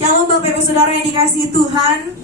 Shalom Bapak Ibu Saudara yang dikasihi Tuhan.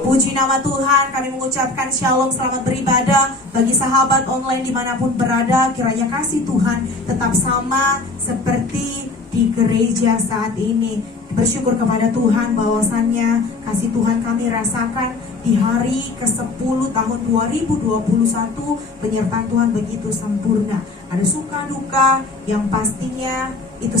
Puji nama Tuhan, kami mengucapkan shalom, selamat beribadah bagi sahabat online dimanapun berada. Kiranya kasih Tuhan tetap sama seperti di gereja saat ini. Bersyukur kepada Tuhan bahwasannya kasih Tuhan kami rasakan di hari ke-10 tahun 2021. Penyertaan Tuhan begitu sempurna. Ada suka duka yang pastinya itu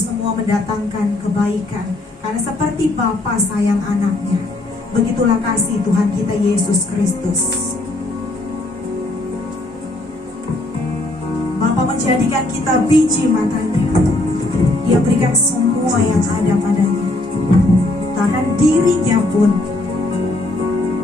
semua mendatangkan kebaikan. Karena seperti Bapa sayang anaknya, begitulah kasih Tuhan kita Yesus Kristus. Bapa menjadikan kita biji matanya. Dia berikan semua yang ada padanya. Bahkan dirinya pun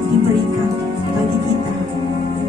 diberikan bagi kita.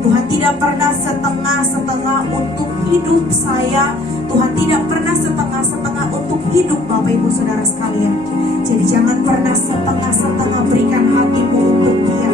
Tuhan tidak pernah setengah-setengah untuk hidup saya. Tuhan tidak pernah setengah-setengah untuk hidup Bapak Ibu Saudara sekalian. Jadi jangan pernah setengah-setengah berikan hatimu untuk Dia.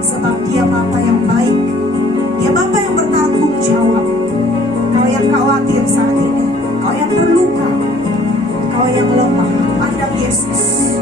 Sebab Dia Bapa yang baik. Dia Bapa yang bertanggung jawab. Kau yang khawatir saat ini, kau yang terluka, kau yang lemah, pandang Yesus,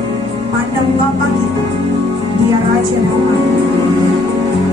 pandang Bapa kita. Dia Raja Damai.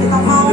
Kita mau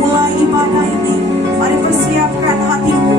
mulai ibadah ini. Mari persiapkan hatimu.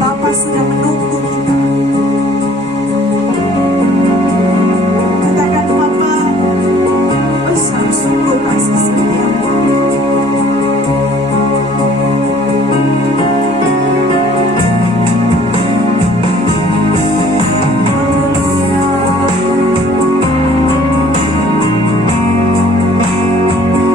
Bapa sudah menunggu kita.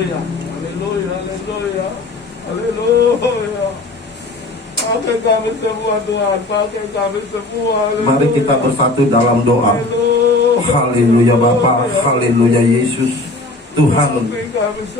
Haleluya. Haleluya. Haleluya. Haleluya. Pakai kami semua Tuhan. Pakai kami semua. Haleluya. Mari kita bersatu dalam doa. Haleluya Bapa, haleluya Yesus. Tuhan,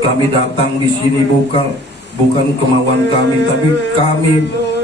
kami datang di sini bukan kemauan kami, tapi kami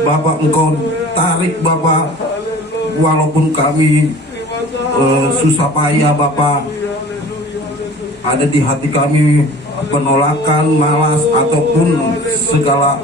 Bapa, Engkau tarik Bapa, walaupun kami susah payah Bapa, ada di hati kami penolakan, malas ataupun segala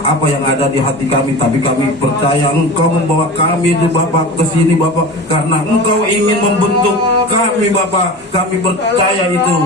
apa yang ada di hati kami, tapi kami percaya Engkau membawa kami di Bapak ke sini Bapak, karena Engkau ingin membentuk kami Bapak. Kami percaya itu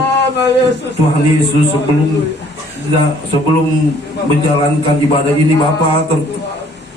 Tuhan Yesus. Sebelum menjalankan ibadah ini Bapak,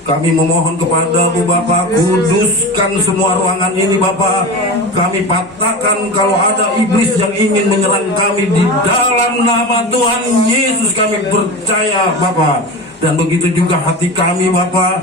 kami memohon kepadamu Bapak, kuduskan semua ruangan ini Bapak. Kami patahkan kalau ada iblis yang ingin menyerang kami di dalam nama Tuhan Yesus. Kami percaya Bapak. Dan begitu juga hati kami Bapak.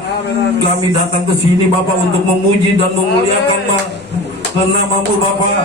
Kami datang ke sini Bapak untuk memuji dan memuliakan namamu Bapak.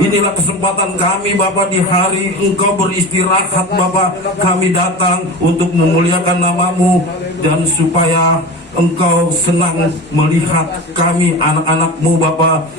Inilah kesempatan kami Bapak di hari Engkau beristirahat Bapak. Kami datang untuk memuliakan namamu dan supaya Engkau senang melihat kami anak-anakmu Bapa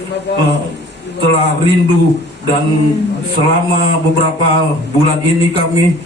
telah rindu, dan selama beberapa bulan ini kami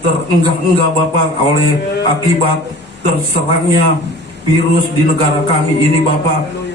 terenggah-enggah Bapa oleh akibat terserangnya virus di negara kami ini Bapak.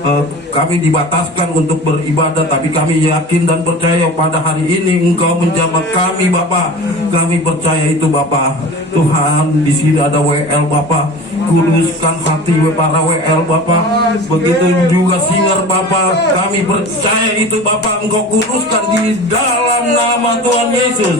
Kami dibataskan untuk beribadah, tapi kami yakin dan percaya pada hari ini Engkau menjamah kami Bapak. Kami percaya itu Bapak. Tuhan, di sini ada WL Bapak, kuduskan hati para WL Bapak. Begitu juga singer Bapak, kami percaya itu Bapak, Engkau kuduskan di dalam nama Tuhan Yesus.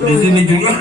Di sini juga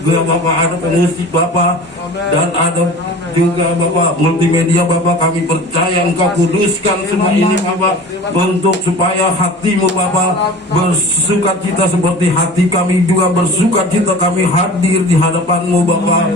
Bapak ada pemusik Bapak, dan ada juga Bapak multimedia Bapak. Kami percaya Engkau kuduskan semua ini Bapak, untuk supaya hatimu Bapak bersukacita seperti hati kami juga bersukacita. Kami hadir di hadapanmu Bapak.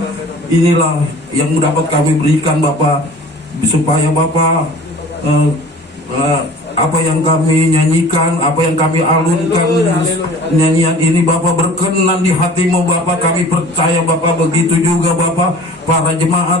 Inilah yang dapat kami berikan Bapak, supaya Bapak apa yang kami nyanyikan, apa yang kami alunkan, nyanyian ini Bapak berkenan di hatimu Bapak. Kami percaya Bapak, begitu juga Bapak para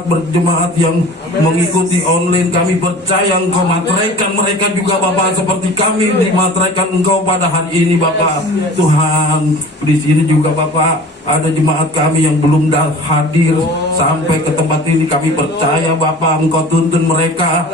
berjemaat yang mengikuti online. Kami percaya Engkau materaikan mereka juga Bapak, seperti kami dimateraikan Engkau pada hari ini Bapak. Tuhan, di sini juga Bapak ada jemaat kami yang belum hadir sampai ke tempat ini. Kami percaya Bapak, Engkau tuntun mereka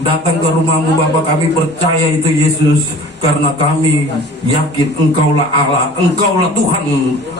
datang ke rumahmu Bapak. Kami percaya itu Yesus, karena kami yakin Engkaulah Allah, Engkaulah Tuhan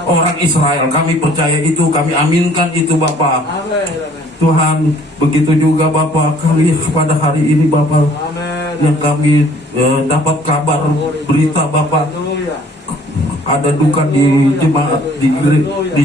orang Israel. Kami percaya itu, kami aminkan itu Bapak. Tuhan, begitu juga Bapak, kami pada hari ini Bapak, yang kami dapat kabar berita Bapak, ada duka di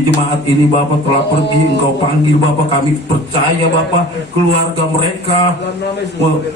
jemaat ini Bapak, telah pergi Engkau panggil Bapak. Kami percaya Bapak, keluarga mereka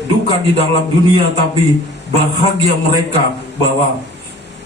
duka di dalam dunia, tapi bahagia mereka bahwa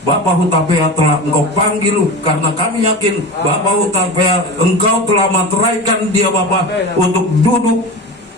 Bapak Hutapea telah Engkau panggil, karena kami yakin Bapak Hutapea Engkau telah materaikan dia Bapak untuk duduk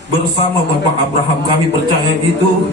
bersama Bapak Abraham. Kami percaya itu.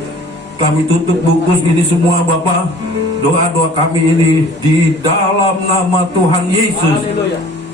Kami tutup bungkus ini semua Bapak, doa-doa kami ini di dalam nama Tuhan Yesus.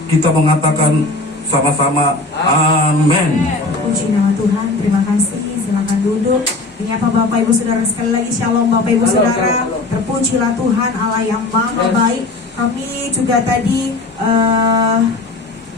Kita mengatakan sama-sama amin. Puji nama Tuhan, terima kasih. Silakan duduk. Ini apa Bapak Ibu Saudara, sekali lagi shalom Bapak Ibu Saudara. Terpujilah Tuhan Allah yang maha baik. Kami juga tadi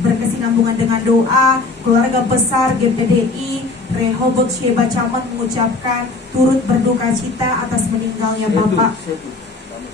berkesinambungan dengan doa keluarga besar GPDI Rehoboth Sheba Camat mengucapkan turut berduka cita atas meninggalnya Bapak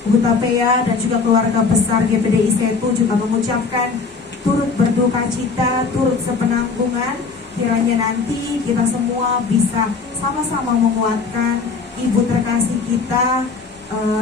Hutapea, dan juga keluarga besar GPDI Setu juga mengucapkan turut berduka cita, turut sepenanggungan. Kiranya nanti kita semua bisa sama-sama menguatkan ibu terkasih kita,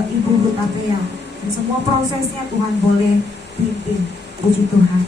Ibu Hutapea, dan semua prosesnya Tuhan boleh pimpin. Puji Tuhan.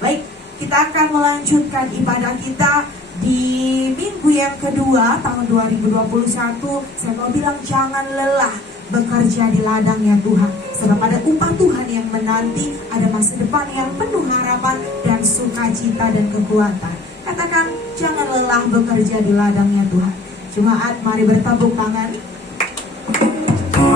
Baik, kita akan melanjutkan ibadah kita di minggu yang kedua tahun 2021. Saya mau bilang jangan lelah bekerja di ladangnya Tuhan, sebab ada upah Tuhan yang menanti, ada masa depan yang penuh harapan dan sukacita dan kekuatan. Katakan, jangan lelah bekerja di ladangnya Tuhan. Jemaat, mari bertepuk tangan.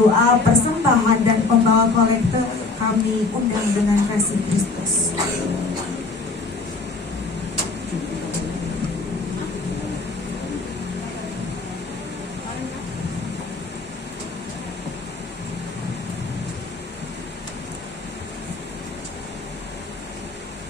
doa, persembahan, dan pembawa kolekte kami undang dengan kasih Kristus.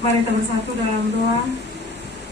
Mari kita bersatu dalam doa.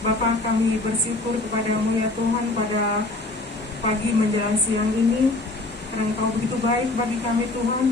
Bapa, kami bersyukur kepadamu ya Tuhan pada pagi menjelang siang ini, karena Engkau begitu baik bagi kami Tuhan,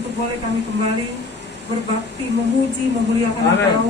untuk boleh kami kembali berbakti, memuji, memuliakan Engkau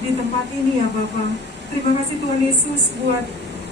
di tempat ini ya Bapa. Terima kasih Tuhan Yesus buat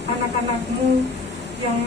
anak-anak-Mu yang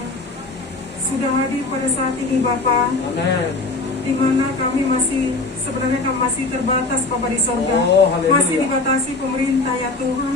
sudah hadir pada saat ini Bapa. Di mana kami sebenarnya kami masih terbatas Bapa di sorga, masih dibatasi pemerintah ya Tuhan,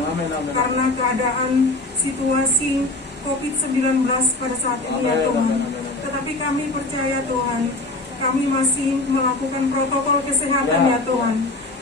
karena keadaan situasi COVID-19 pada saat ini ya Tuhan. Tetapi kami percaya Tuhan, kami masih melakukan protokol kesehatan ya Tuhan.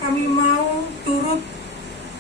Kami mau turut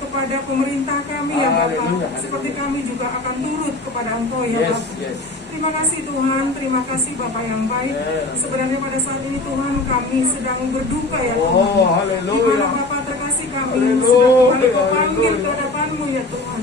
kepada pemerintah kami ya Bapak, seperti kami juga akan turut kepada Engkau ya Bapak. Terima kasih Tuhan, terima kasih Bapak yang baik. Sebenarnya pada saat ini Tuhan kami sedang berduka ya Tuhan. Di mana Bapak terkasih kami sedang kembali Kau panggil ke hadapan-Mu ya Tuhan.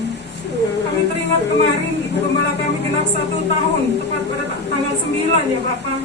Kami teringat kemarin Ibu Gembala kami genap 1 tahun, tepat pada tanggal 9 ya Bapak.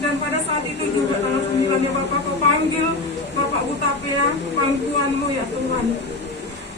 Dan pada saat itu juga tanggal 9 ya Bapak Kau panggil Bapak Utapea pangkuan-Mu ya Tuhan.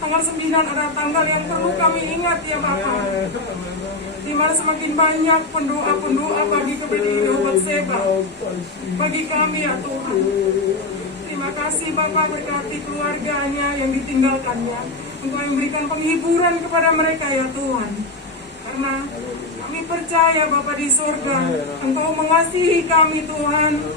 Tanggal 9 adalah tanggal yang perlu kami ingat ya Bapak, di mana semakin banyak pendoa-pendoa bagi KPDI Rehoboth Sheba, bagi kami ya Tuhan. Terima kasih Bapak, berkati keluarganya yang ditinggalkannya, Engkau memberikan penghiburan kepada mereka ya Tuhan. Karena kami percaya Bapak di surga, Engkau mengasihi kami Tuhan.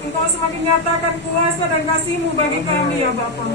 Engkau semakin nyatakan kuasa dan kasih-Mu bagi kami ya Bapak.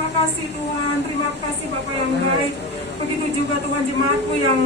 Terima kasih Tuhan, terima kasih Bapak yang baik. Begitu juga Tuhan jemaat-Mu yang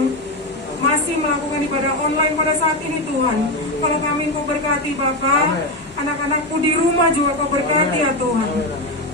masih melakukan ibadah online pada saat ini Tuhan. Kalau kami Kau berkati Bapak, anak-anak-Ku di rumah juga Kau berkati ya Tuhan.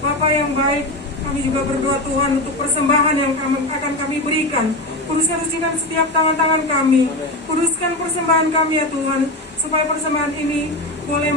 Bapak yang baik, kami juga berdoa Tuhan untuk persembahan yang akan kami berikan. Kuduskan sucikan setiap tangan-tangan kami. Kuduskan persembahan kami ya Tuhan, supaya persembahan ini boleh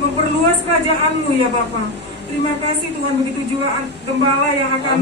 memperluas kerajaan-Mu ya Bapak. Terima kasih Tuhan, begitu juga gembala yang akan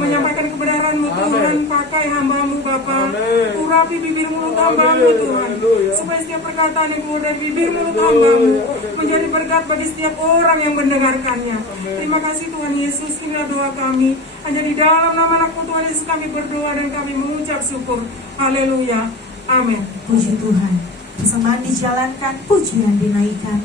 menyampaikan kebenaran-Mu Tuhan. Pakai hamba-Mu Bapa, urapi bibir mulut hamba-Mu Tuhan, supaya setiap perkataan yang keluar dari bibir mulut hamba-Mu menjadi berkat bagi setiap orang yang mendengarkannya. Terima kasih Tuhan Yesus, inilah doa kami. Hanya di dalam nama Anak-Mu Tuhan Yesus kami berdoa dan kami mengucap syukur. Haleluya, amin. Puji Tuhan, persembahan dijalankan, pujian dinaikkan,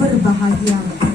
berbahagialah.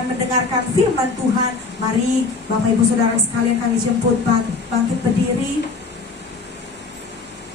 Mendengarkan firman Tuhan. Mari Bapak Ibu Saudara sekalian kami jemput bangkit berdiri.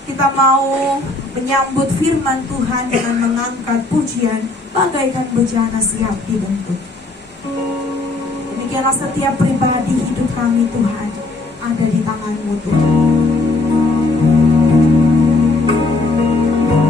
Kita mau menyambut firman Tuhan dengan mengangkat pujian bagaikan bejana siap dibentuk. Demikianlah setiap pribadi hidup kami Tuhan ada di tangan-Mu Tuhan.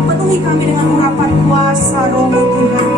Penuhi kami dengan urapan kuasa Roh-Mu Tuhan.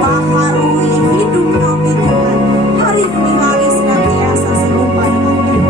Baharui hidup kami Tuhan, hari demi hari senantiasa serupa dengan Tuhan.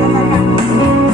Katakan bagaikan pujian.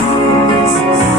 Haleluya Yesus.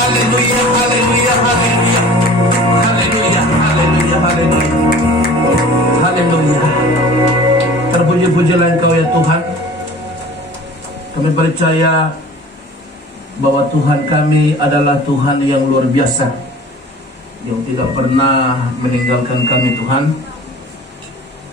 haleluya, haleluya, haleluya. Haleluya, haleluya, haleluya. Haleluya. Terpuji-pujilah Engkau ya Tuhan. Kami percaya bahwa Tuhan kami adalah Tuhan yang luar biasa, yang tidak pernah meninggalkan kami Tuhan,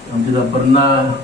yang tidak pernah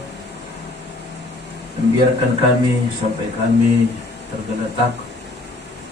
membiarkan kami sampai kami tergeletak.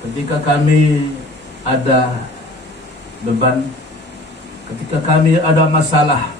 Ketika kami ada beban, ketika kami ada masalah,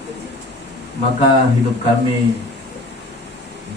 maka hidup kami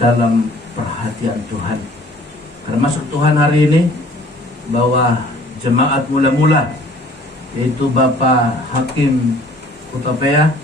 dalam perhatian Tuhan. Termasuk Tuhan hari ini, bahwa jemaat mula-mula, yaitu Bapak Hakim Hutapea,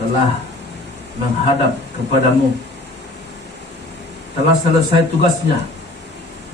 telah menghadap kepadamu, telah selesai tugasnya,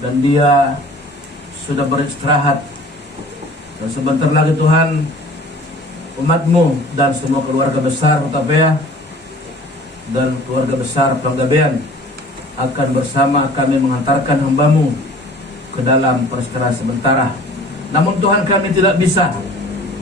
dan dia sudah beristirahat. Dan sebentar lagi Tuhan, umatmu dan semua keluarga besar Hutapea dan keluarga besar Panggabean akan bersama kami mengantarkan hambamu ke dalam peristirahat sementara. Namun Tuhan, kami tidak bisa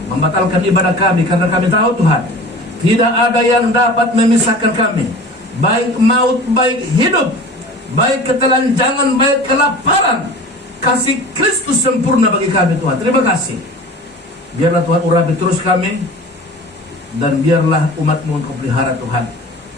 membatalkan ibadah kami, karena kami tahu Tuhan, tidak ada yang dapat memisahkan kami, baik maut, baik hidup, baik ketelanjangan, baik kelaparan. Kasih Kristus sempurna bagi kami Tuhan. Terima kasih. Biarlah Tuhan urapi terus kami, dan biarlah umatmu Engkau pelihara Tuhan.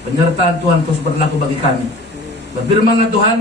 Penyertaan Tuhan terus berlaku bagi kami. Berfirmanlah Tuhan,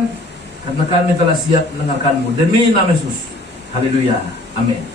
karena kami telah siap mendengarkan-Mu. Demi nama Yesus. Haleluya. Amin.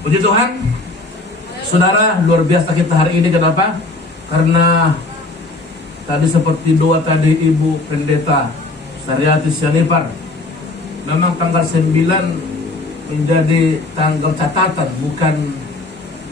Puji Tuhan. Saudara, luar biasa kita hari ini. Kenapa? Karena tadi seperti doa tadi Ibu Pendeta Saryati Sianipar, memang tanggal 9 menjadi tanggal catatan, bukan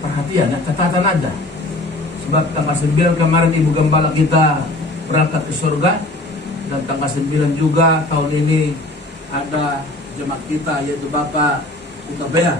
perhatian, ya, catatan aja. Sebab tanggal 9 kemarin Ibu Gembala kita berangkat ke surga, dan tanggal 9 juga tahun ini ada jemaat kita, yaitu Bapak Hutapea,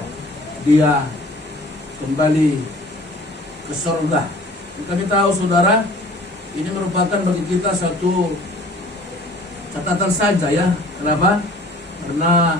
dia kembali ke surga. Kami tahu saudara, ini merupakan bagi kita satu catatan saja ya. Kenapa? Karena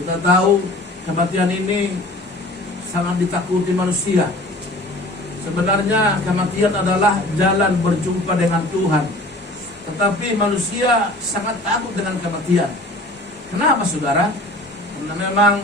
kita tahu kematian ini sangat ditakuti manusia. Sebenarnya kematian adalah jalan berjumpa dengan Tuhan, tetapi manusia sangat takut dengan kematian. Kenapa saudara? Karena memang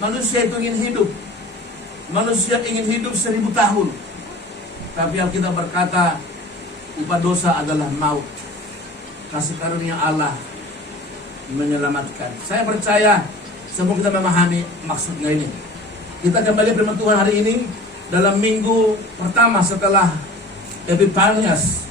manusia itu ingin hidup. Manusia ingin hidup 1000 tahun. Tapi Alkitab berkata, upah dosa adalah maut. Kasih karunia Allah menyelamatkan. Saya percaya semua kita memahami maksudnya ini. Kita kembali firman Tuhan hari ini dalam minggu pertama setelah Epifanias,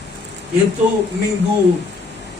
yaitu minggu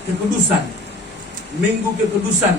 kekudusan. Minggu kekudusan.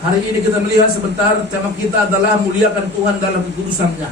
Hari ini kita melihat sebentar, tema kita adalah muliakan Tuhan dalam kekudusannya.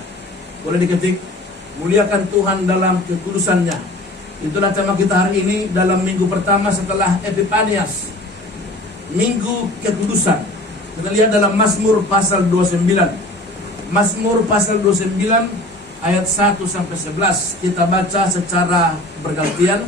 Boleh diketik, muliakan Tuhan dalam kekudusannya. Itulah tema kita hari ini dalam minggu pertama setelah Epifanias, minggu kekudusan. Kita lihat dalam Mazmur pasal 29. Mazmur pasal 29 ayat 1 sampai 11. Kita baca secara bergantian.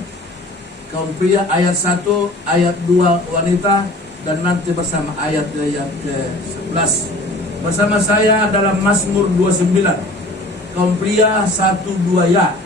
Kaum pria ayat 1, ayat 2 wanita, dan nanti bersama ayat yang ke-11. Bersama saya dalam Mazmur 29. Kaum pria 1-2 ya.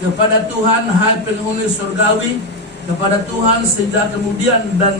Kepada Tuhan hai penghuni surgawi, kepada Tuhan sejak kemudian dan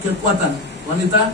kekuatan. Wanita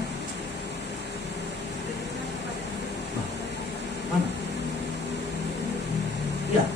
mana? Ya.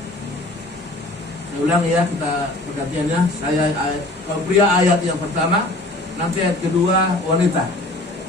Saya ulang ya, kita pergantiannya. Saya kaum pria ayat yang pertama, nanti ayat kedua wanita.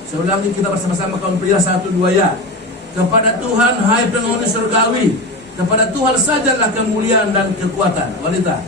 Saya ulangi, kita bersama-sama kaum pria 1-2 ya. Kepada Tuhan hai penghuni surgawi, kepada Tuhan sajalah kemuliaan dan kekuatan. Wanita.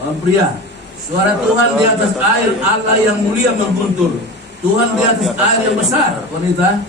Kaum pria, suara Tuhan di atas air, Allah yang mulia mengguntur. Tuhan di atas air yang besar. Wanita.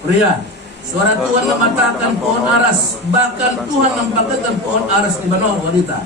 Pria, suara Tuhan mematahkan pohon aras, bahkan Tuhan membangkitkan pohon aras di Lebanon. Wanita.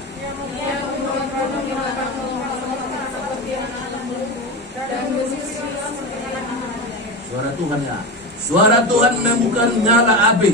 Suara Tuhan ya. Suara Tuhan membuka nyala api.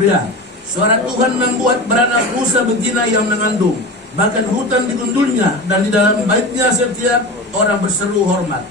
pria. Suara Tuhan membuat beranak rusa betina yang mengandung. Bahkan hutan digundulnya dan di dalam baitnya setiap orang berseru hormat.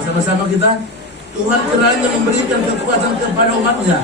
Bersama-sama kita, Tuhan kiranya memberikan kekuatan kepada umatnya.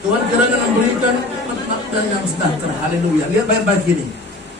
Tuhan kiranya memberikan umat yang sejahtera. Haleluya. Lihat baik-baik ini.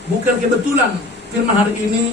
Bukan kebetulan firman hari ini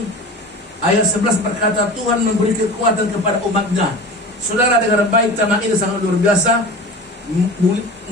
ayat 11 berkata Tuhan memberi kekuatan kepada umatnya. Saudara, dengar baik, tema ini sangat luar biasa.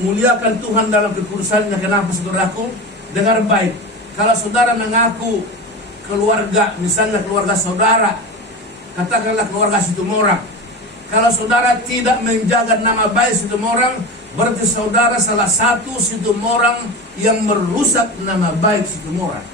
Muliakan Tuhan dalam kekudusannya. Kenapa, saudaraku? Dengar baik. Kalau saudara mengaku keluarga, misalnya keluarga saudara, katakanlah keluarga Situmorang. Kalau saudara tidak menjaga nama baik Situmorang, berarti saudara salah satu Situmorang yang merusak nama baik Situmorang.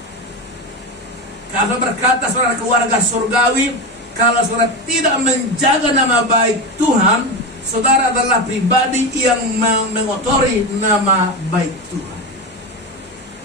Kalau berkata saudara keluarga surgawi, kalau saudara tidak menjaga nama baik Tuhan, saudara adalah pribadi yang mengotori nama baik Tuhan.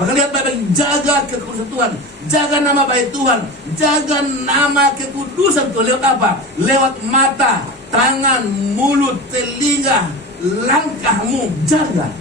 Maka lihat baik-baik, jaga kekudusan Tuhan, jaga nama baik Tuhan, jaga nama kekudusan Tuhan. Lewat apa? Lewat mata, tangan, mulut, telinga, langkahmu, jaga.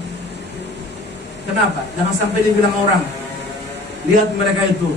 Kenapa? Jangan sampai dibilang orang, lihat mereka itu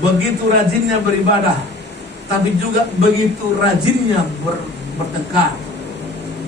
begitu rajinnya beribadah, tapi juga begitu rajinnya bertengkar,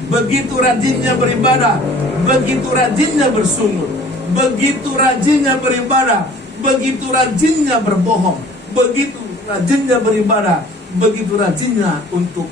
begitu rajinnya beribadah, begitu rajinnya bersungguh, begitu rajinnya beribadah, begitu rajinnya berbohong, begitu rajinnya beribadah, begitu rajinnya untuk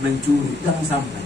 mencuri. Jangan sampai.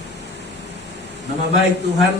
Nama baik Tuhan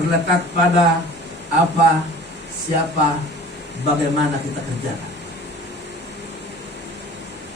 terletak pada apa, siapa, bagaimana kita kerjakan.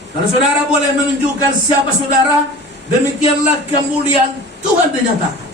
Kalau saudara boleh menunjukkan siapa saudara, demikianlah kemuliaan Tuhan dinyatakan.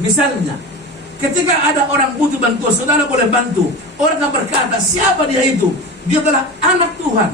Misalnya, ketika ada orang butuh bantuan, saudara boleh bantu. Orang akan berkata, siapa dia itu? Dia adalah anak Tuhan.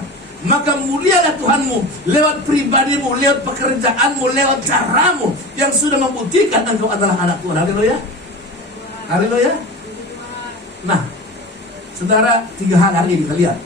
Maka mulialah Tuhanmu lewat pribadimu, lewat pekerjaanmu, lewat caramu yang sudah membuktikan engkau adalah anak Tuhan. Haleluya. Haleluya. Nah, saudara, 3 hal hari ini kita lihat.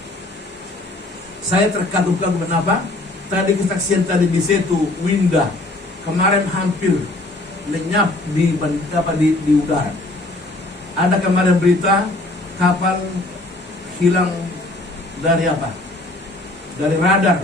Saya terkagum-kagum kenapa? Tadi kesaksian tadi di situ Winda kemarin hampir lenyap di udara. Ada kemarin berita kapal hilang dari apa? Dari radar,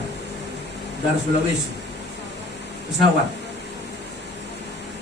dari Sulawesi, pesawat.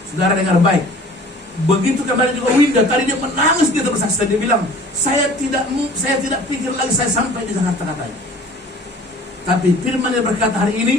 Saudara dengar baik. Begitu kemarin juga Winda, tadi dia menangis, dia bersaksi, dia bilang, saya tidak pikir lagi saya sampai di Jakarta-katanya. Tapi firman yang berkata hari ini,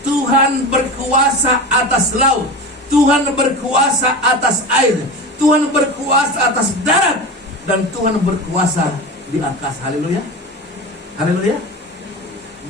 Tuhan berkuasa atas laut, Tuhan berkuasa atas air, Tuhan berkuasa atas darat, dan Tuhan berkuasa di angkasa. Haleluya. Haleluya.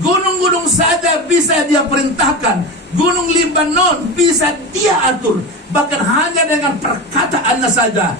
Gunung-gunung saja bisa dia perintahkan, gunung Libanon bisa dia atur. Bahkan hanya dengan perkataannya saja,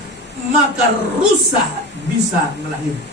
maka rusa bisa melahirkan.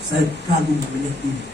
Saya kagum melihat ini.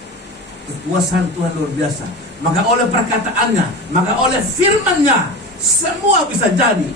Kekuasaan Tuhan luar biasa. Maka oleh perkataannya, maka oleh firman-Nya, semua bisa jadi.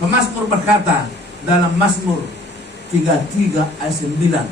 Pemazmur berkata dalam Mazmur 33 ayat 9,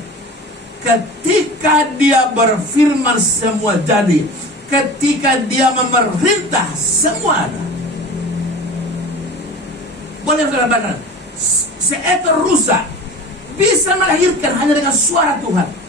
ketika dia berfirman semua jadi, ketika dia memerintah semua ada. Boleh saya katakan, seekor rusa bisa melahirkan hanya dengan suara Tuhan.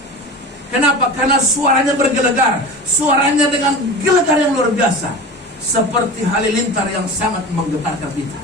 Kenapa? Karena suaranya bergelegar, suaranya dengan gelegar yang luar biasa, seperti halilintar yang sangat menggetarkan kita.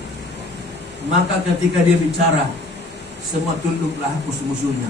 Maka ketika dia bicara, semua tunduklah musuh-musuhnya.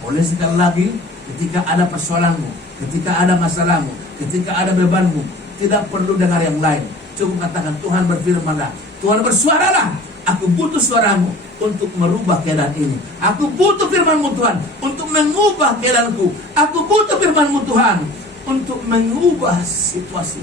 Oleh sekali lagi, ketika ada persoalanmu, ketika ada masalahmu, ketika ada bebanmu, tidak perlu dengar yang lain. Cukup katakan, Tuhan berfirmanlah, Tuhan bersuaralah, aku butuh suaramu untuk merubah keadaan ini. Aku butuh firman-Mu Tuhan untuk mengubah keadaanku. Aku butuh firman-Mu Tuhan untuk mengubah situasi.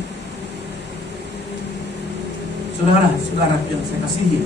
Saudara-saudara yang saya kasihi,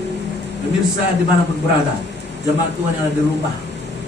pemirsa dimanapun berada, jemaat Tuhan yang ada di rumah,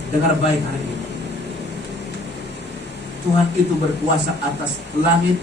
dengar baik hari ini. Tuhan itu berkuasa atas langit,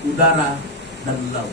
udara, dan laut.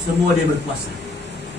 Semua dia berkuasa.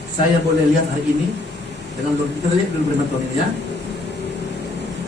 Saya boleh lihat hari ini dengan kita lihat dulu firman Tuhan ini ya.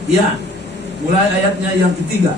Ya, mulai ayatnya yang ketiga.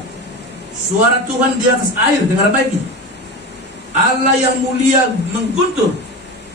Suara Tuhan di atas air, dengar baik ini. Allah yang mulia mengguntur.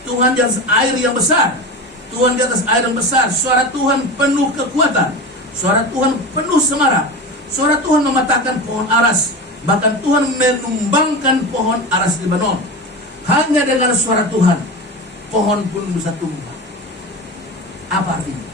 Tuhan di atas air yang besar. Tuhan di atas air yang besar. Suara Tuhan penuh kekuatan. Suara Tuhan penuh semarak. Suara Tuhan mematahkan pohon aras. Bahkan Tuhan menumbangkan pohon aras Lebanon. Hanya dengan suara Tuhan, pohon pun bisa tumbang. Apa artinya?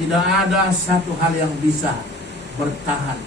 Tidak ada satu hal yang bisa bertahan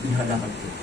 di hadapan Tuhan.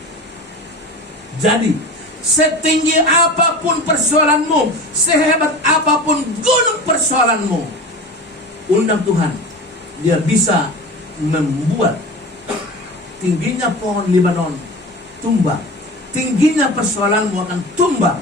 Jadi, setinggi apapun persoalanmu, sehebat apapun gunung persoalanmu, undang Tuhan. Dia bisa membuat tingginya pohon Lebanon tumbang. Tingginya persoalanmu akan tumbang.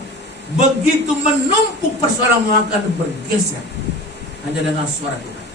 Begitu menumpuk persoalanmu akan bergeser. Hanya dengan suara Tuhan.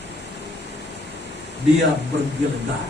Dia bergelegar.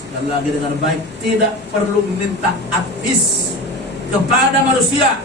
Sekali lagi dengan baik, tidak perlu minta advice kepada manusia.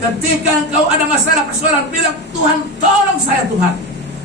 Ketika engkau ada masalah persoalan, bilang, Tuhan tolong saya Tuhan.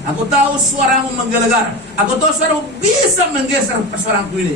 Aku tahu suaramu menggelegar. Aku tahu suaramu bisa menggeser persoalanku ini.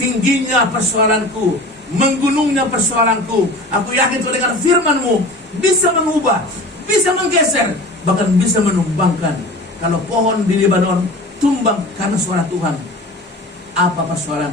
Tingginya persoalanku, menggunungnya persoalanku. Aku yakin Tuhan dengan firman-Mu bisa mengubah, bisa menggeser, bahkan bisa menumbangkan. Kalau pohon di Lebanon tumbang karena suara Tuhan, apa persoalan?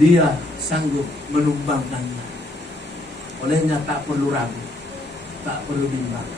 Dia sanggup menumbangkannya. Olehnya tak perlu ragu, tak perlu bimbang.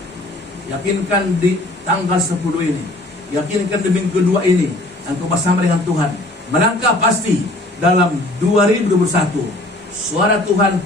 Yakinkan di tanggal 10 ini, yakinkan di minggu kedua ini, engkau bersama dengan Tuhan. Melangkah pasti dalam 2021. Suara Tuhan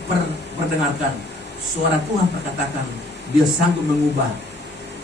perdengarkan, suara Tuhan perkatakan. Dia sanggup mengubah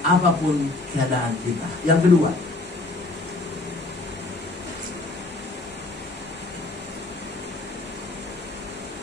apapun keadaan kita. Yang kedua,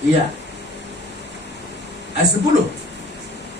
iya, ayat 10.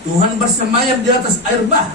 Tuhan bersemayam di atas air bah.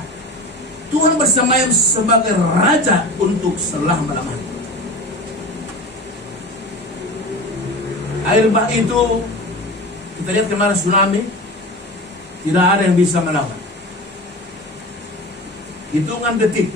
Tuhan bersemayam sebagai raja untuk selama-lamanya. Air bah itu, kita lihat kemarin tsunami, tidak ada yang bisa melawan. Hitungan detik,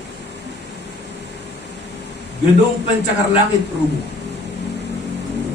gedung pencakar langit rubuh.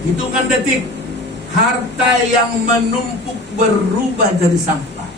Hitungan detik, harta yang menumpuk berubah jadi sampah.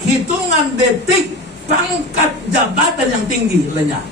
Hitungan detik, pangkat jabatan yang tinggi lenyap.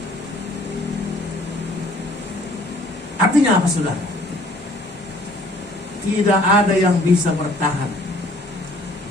Artinya apa, saudara? Tidak ada yang bisa bertahan,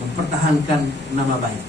mempertahankan nama baik.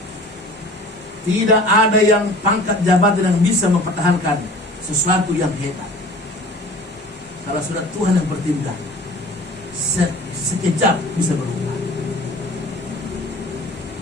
Tidak ada yang pangkat jabatan yang bisa mempertahankan sesuatu yang hebat. Kalau sudah Tuhan yang bertindak, sekejap bisa berubah.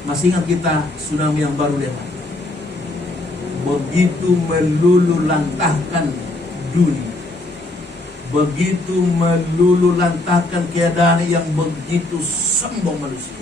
Masih ingat kita tsunami yang baru lewat? Begitu melulu lantahkan dunia, begitu melulu lantahkan keadaan yang begitu sombong manusia.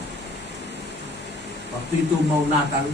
Waktu itu mau Natal,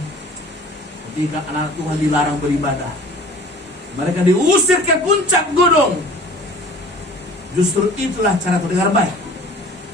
ketika anak Tuhan dilarang beribadah, mereka diusir ke puncak gunung. Justru itulah cara Tuhan dengar baik.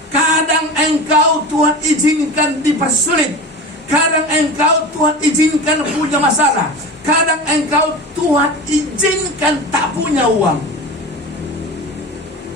Kadang engkau Tuhan izinkan dipersulit. Kadang engkau Tuhan izinkan punya masalah. Kadang engkau Tuhan izinkan tak punya uang,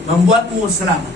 membuatmu selamat.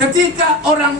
Ketika orang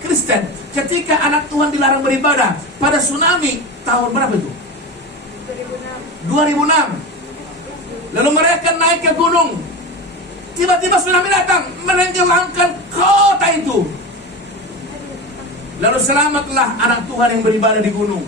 Kristen, ketika anak Tuhan dilarang beribadah pada tsunami tahun berapa itu? 2006. Lalu mereka naik ke gunung. Tiba-tiba tsunami datang menenggelamkan kota itu. Lalu selamatlah anak Tuhan yang beribadah di gunung.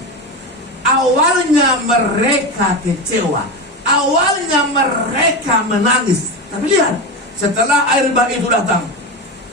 Awalnya mereka kecewa, awalnya mereka menangis. Tapi lihat, setelah air bah itu datang,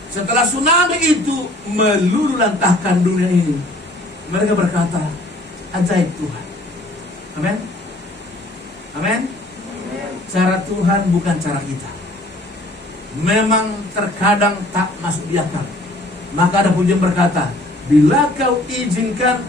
setelah tsunami itu meluluh lantahkan dunia ini, mereka berkata, ajaib Tuhan. Amin. Amin. Cara Tuhan bukan cara kita. Memang terkadang tak masuk di akal. Maka ada pujian berkata, bila kau izinkan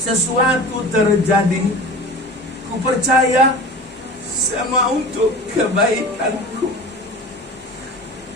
sesuatu terjadi, ku percaya semua untuk kebaikanku.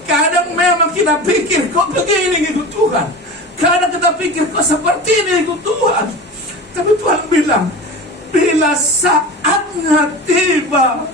Kadang memang kita pikir kok begini gitu Tuhan. Kadang kita pikir kok seperti ini gitu Tuhan. Tapi Tuhan bilang, bila saatnya tiba,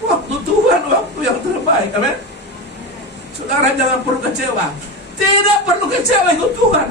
waktu Tuhan waktu yang terbaik. Amin. Saudara jangan perlu kecewa. Tidak perlu kecewa ikut Tuhan.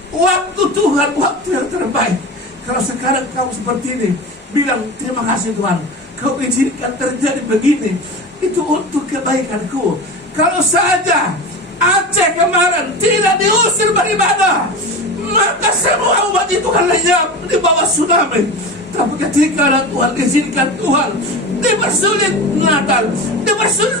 Waktu Tuhan, waktu yang terbaik. Kalau sekarang kamu seperti ini, bilang terima kasih Tuhan, kau izinkan terjadi begini, itu untuk kebaikanku. Kalau saja Aceh kemarin tidak diusir beribadah, maka semua umat itu akan lenyap di bawah tsunami. Tapi ketika ada Tuhan izinkan Tuhan dipersulit Natal, dipersulit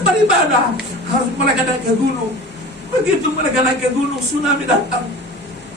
beribadah, harus mereka naik ke gunung. Begitu mereka naik ke gunung, tsunami datang,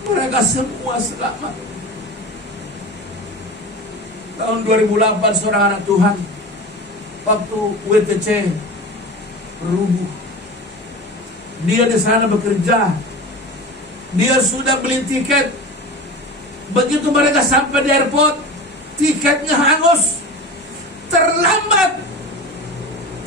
mereka semua selamat. Tahun 2008 seorang anak Tuhan, waktu WTC rubuh, dia di sana bekerja, dia sudah beli tiket. Begitu mereka sampai di airport, tiketnya hangus, terlambat,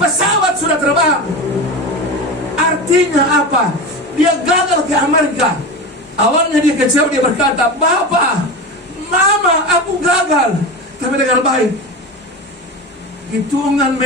pesawat sudah terbang. Artinya apa? Dia gagal ke Amerika. Awalnya dia kecewa, dia berkata, "Bapak, Mama, aku gagal." Tapi dengar baik, hitungan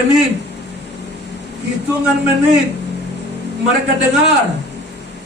menit mereka dengar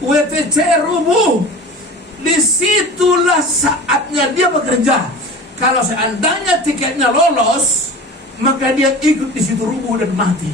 WTC rubuh. Disitulah saatnya dia bekerja. Kalau seandainya tiketnya lolos, maka dia ikut di situ rubuh dan mati.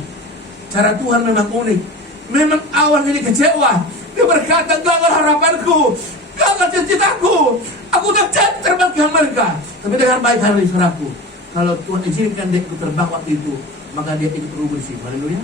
Cara Tuhan memang unik. Memang awalnya dia kecewa, dia berkata, "Gagal harapanku, gagal cita-citaku, aku udah terbang ke Amerika." Tapi dengan baik hari saudaraku, kalau Tuhan izinkan dia ikut terbang waktu itu, maka dia ikut rubuh di situ. Haleluya,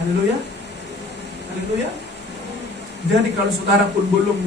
haleluya, haleluya. Jadi kalau saudara pun belum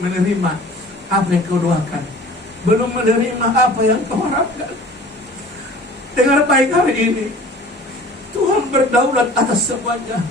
menerima apa yang kau doakan, belum menerima apa yang kau harapkan, dengar baik hari ini, Tuhan berdaulat atas semuanya.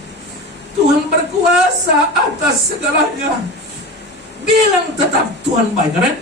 Tuhan berkuasa atas segalanya. Bilang tetap Tuhan baik, kan?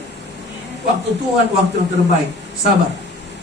Waktu Tuhan, waktu yang terbaik. Sabar.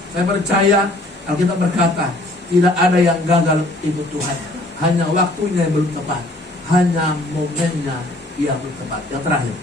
Saya percaya Alkitab berkata, tidak ada yang gagal ikut Tuhan. Hanya waktunya yang belum tepat, hanya momennya yang belum tepat. Yang terakhir,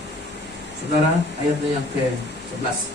saudara, ayatnya yang ke-11.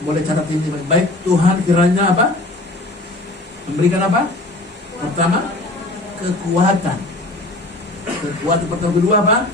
Boleh catat ini baik. Tuhan kiranya apa? Memberikan apa? Pertama, kekuatan. Kekuatan pertama. Kedua apa?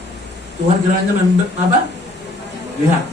Tuhan kiranya apa? Lihat.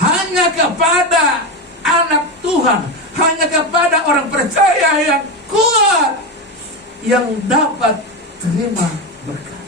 Hanya kepada anak Tuhan, hanya kepada orang percaya yang kuat, yang dapat terima berkat.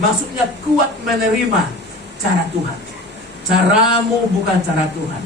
Maksudnya kuat menerima cara Tuhan. Caramu bukan cara Tuhan.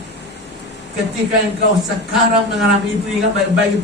Ketika engkau sekarang mengalami itu, ingat baik-baik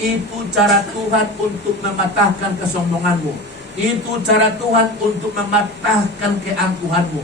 itu cara Tuhan untuk mematahkan kesombonganmu. Itu cara Tuhan untuk mematahkan keangkuhanmu.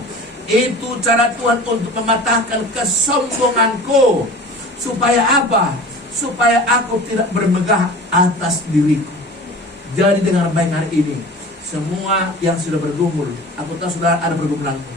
Itu cara Tuhan untuk mematahkan kesombonganku. Supaya apa? Supaya aku tidak bermegah atas diriku. Jadi dengan baik hari ini, semua yang sudah bergumul, aku tahu saudara ada pergumulanmu.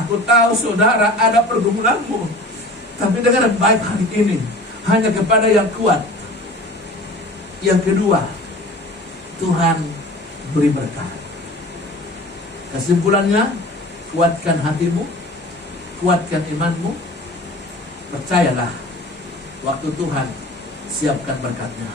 Aku tahu saudara ada pergumulanmu. Tapi dengan baik hari ini, hanya kepada yang kuat. Yang kedua, Tuhan beri berkat. Kesimpulannya, kuatkan hatimu, kuatkan imanmu, percayalah, waktu Tuhan siapkan berkatnya.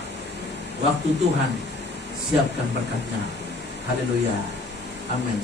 Waktu Tuhan siapkan berkatnya. Haleluya, amin.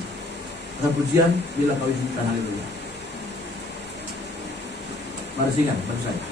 Pujian bila kau izinkan, haleluya. Mari singkat baru saya.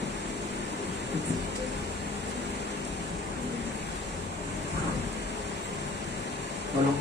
Tolong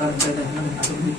taruh saya tangan atau mic.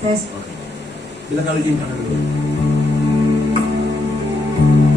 Tes. Bila kali izinkan, haleluya.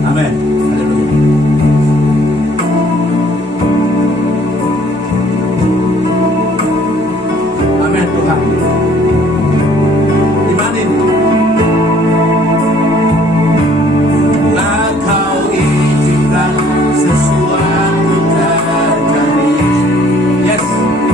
Amin. Haleluya. Amin Tuhan. Iman ini. Lah kau izinkan sesuatu terjadi. Yes. Amin.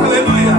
Haleluya.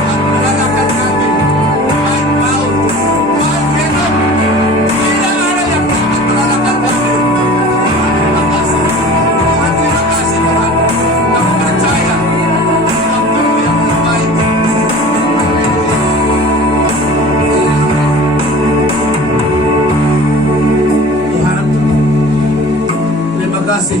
kasih.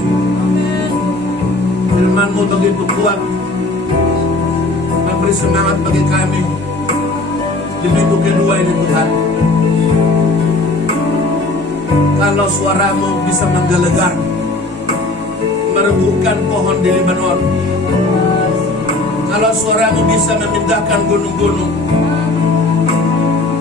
Firman-Mu begitu kuat, memberi semangat bagi kami di minggu kedua ini Tuhan. Kalau suara-Mu bisa menggelegar, merebuhkan pohon di Lebanon, kalau suara-Mu bisa memindahkan gunung-gunung,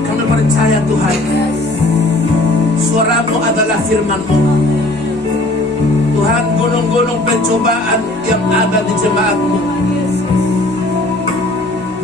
kami percaya Tuhan, suara-Mu adalah firman-Mu. Tuhan, gunung-gunung pencobaan yang ada di jemaat-Mu,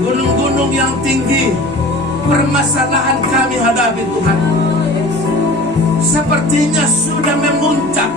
gunung-gunung yang tinggi, permasalahan kami hadapi Tuhan, sepertinya sudah memuncak,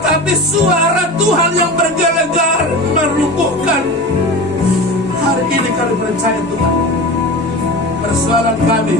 tapi suara Tuhan yang bergelegar merubuhkan. Hari ini kami percaya Tuhan, persoalan kami,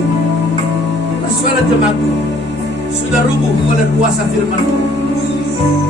persoalan jemaat-Mu sudah rubuh oleh kuasa firman-Mu,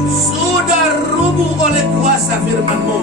sudah rubuh oleh kuasa firman-Mu.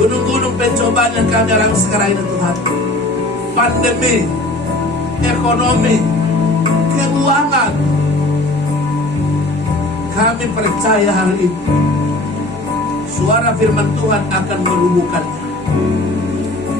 Gunung-gunung pencobaan yang kami alami sekarang ini Tuhan, pandemi, ekonomi, keuangan, kami percaya hari ini suara firman Tuhan akan merubuhkannya.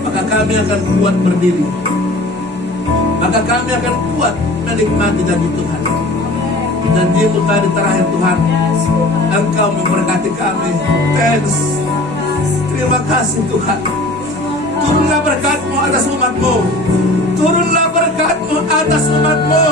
Maka kami akan kuat berdiri, maka kami akan kuat menikmati janji Tuhan. Janji-Mu tadi terakhir Tuhan, Engkau memberkati kami. Thanks, terima kasih Tuhan. Turunlah berkat-Mu atas umat-Mu, turunlah berkat-Mu atas umat-Mu,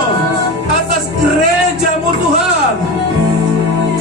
atas gereja-Mu Tuhan.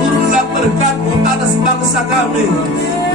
Turunlah berkat-Mu atas bangsa kami,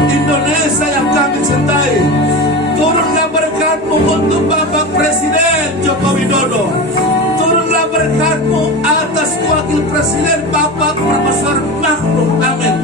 Indonesia yang kami cintai. Turunlah berkat-Mu untuk Bapak Presiden Joko Widodo. Turunlah berkat-Mu atas Wakil Presiden Bapak Profesor Mahfud Amin.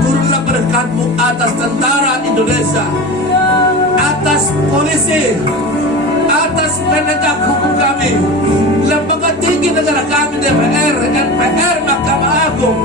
Turunlah berkat-Mu atas tentara Indonesia, atas polisi, atas penegak hukum kami, lembaga tinggi negara kami, DPR, MPR, Mahkamah Agung.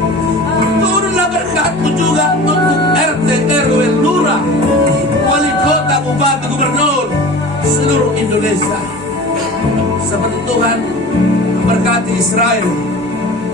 Turunlah berkat-Mu juga untuk RT, RW, lurah, wali kota, bupati, gubernur, seluruh Indonesia. Seperti Tuhan memberkati Israel,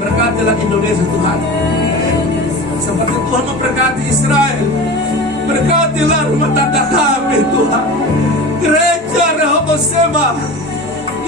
berkatilah Indonesia Tuhan. Seperti Tuhan memberkati Israel, berkatilah rumah tangga kami Tuhan. Gereja Rehoboth Shema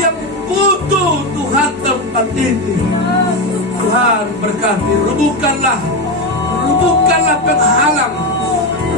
yang butuh Tuhan tempat ini, Tuhan berkati. Rubuhkanlah penghalang,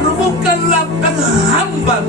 rubuhkanlah penghambat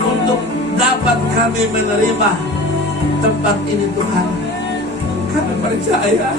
untuk dapat kami menerima tempat ini Tuhan. Kami percaya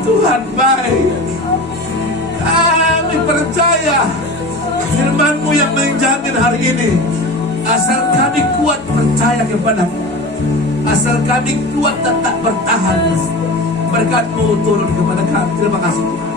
Tuhan baik. Kami percaya firman-Mu yang menjamin hari ini. Asal kami kuat percaya kepada-Mu, asal kami kuat tetap bertahan, berkat-Mu turun kepada kami. Terima kasih Tuhan.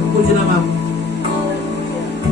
Terpuji nama-Mu.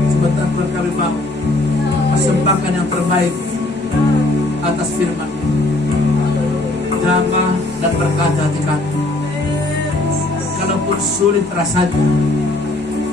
Sebentar Tuhan, kami mau persembahkan yang terbaik atas firman-Mu. Jamah dan berkata hati kami, kalaupun sulit rasanya,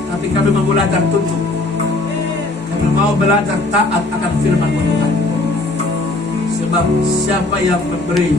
tapi kami mau belajar tunduk. Kami mau belajar taat akan firman-Mu Tuhan. Sebab siapa yang memberi,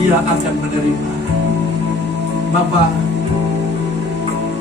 dia akan menerima. Bapa,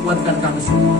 kuatkan kami semua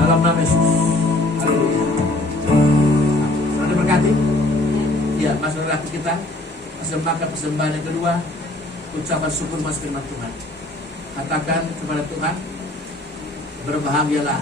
dalam nama Yesus. Haleluya. Sudah diberkati? Ya, masuk lagi kita persembahkan persembahan yang kedua, ucapan syukur mas firman Tuhan. Katakan kepada Tuhan, berbahagialah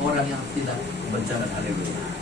orang yang tidak berjalan. Haleluya.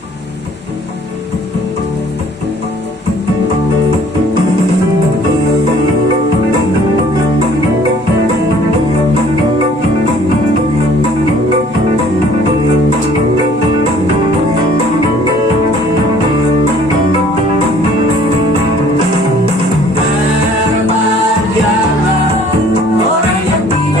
Orang yang tidak berjalan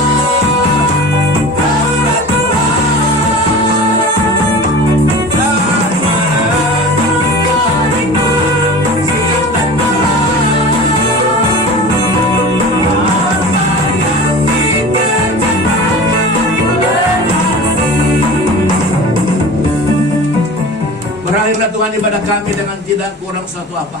Berakhirlah Tuhan ibadah kami dengan tidak kurang suatu apa.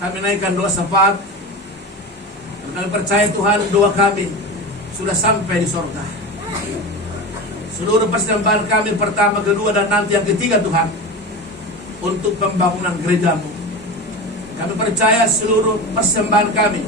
Kami naikkan doa syafaat. Dan kami percaya Tuhan doa kami sudah sampai di sorga. Seluruh persembahan kami pertama, kedua, dan nanti yang ketiga Tuhan, untuk pembangunan gereja-Mu. Kami percaya seluruh persembahan kami,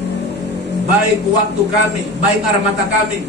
baik waktu kami, baik air mata kami,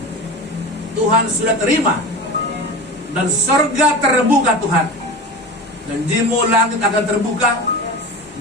Tuhan sudah terima. Dan sorga terbuka Tuhan. Janji-Mu langit akan terbuka.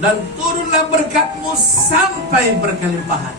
Dan turunlah berkat-Mu sampai berkelimpahan.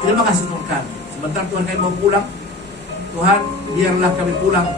Terima kasih Tuhan kami. Sebentar Tuhan kami mau pulang. Tuhan, biarlah kami pulang.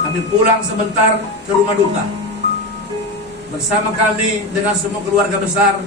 Kami pulang sebentar ke rumah duka. Bersama kami dengan semua keluarga besar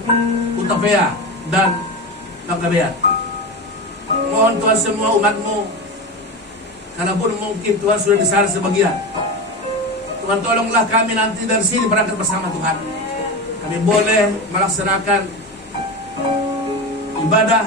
Utopia dan Langkabean. Mohon Tuhan semua umat-Mu, kalaupun mungkin Tuhan sudah di sana sebagian, Tuhan tolonglah kami nanti dari sini berangkat bersama Tuhan. Kami boleh melaksanakan ibadah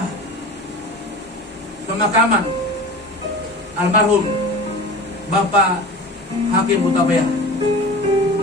pemakaman almarhum Bapak Hakim Utopia.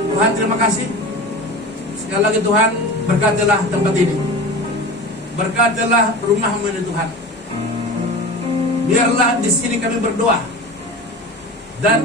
Tuhan terima kasih. Sekali lagi Tuhan, berkatilah tempat ini. Berkatilah rumah-Mu ini Tuhan. Biarlah di sini kami berdoa dan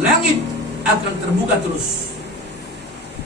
langit akan terbuka terus.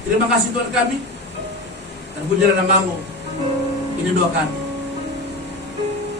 Terima kasih Tuhan kami. Terpujilah nama-Mu. Ini doa kami.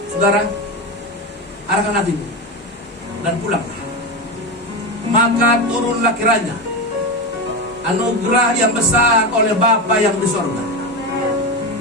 Saudara, arahkan hatimu dan pulanglah. Maka turunlah kiranya anugerah yang besar oleh Bapa yang di sorga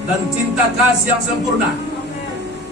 dan cinta kasih yang sempurna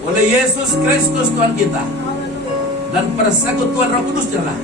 oleh Yesus Kristus Tuhan kita dan persekutuan Roh Kudus jelah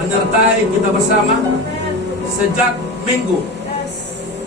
menyertai kita bersama sejak Minggu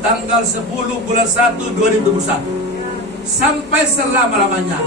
tanggal 10 bulan 1 2021 sampai selama-lamanya.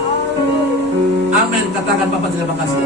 Amin. Katakan Bapak terima kasih.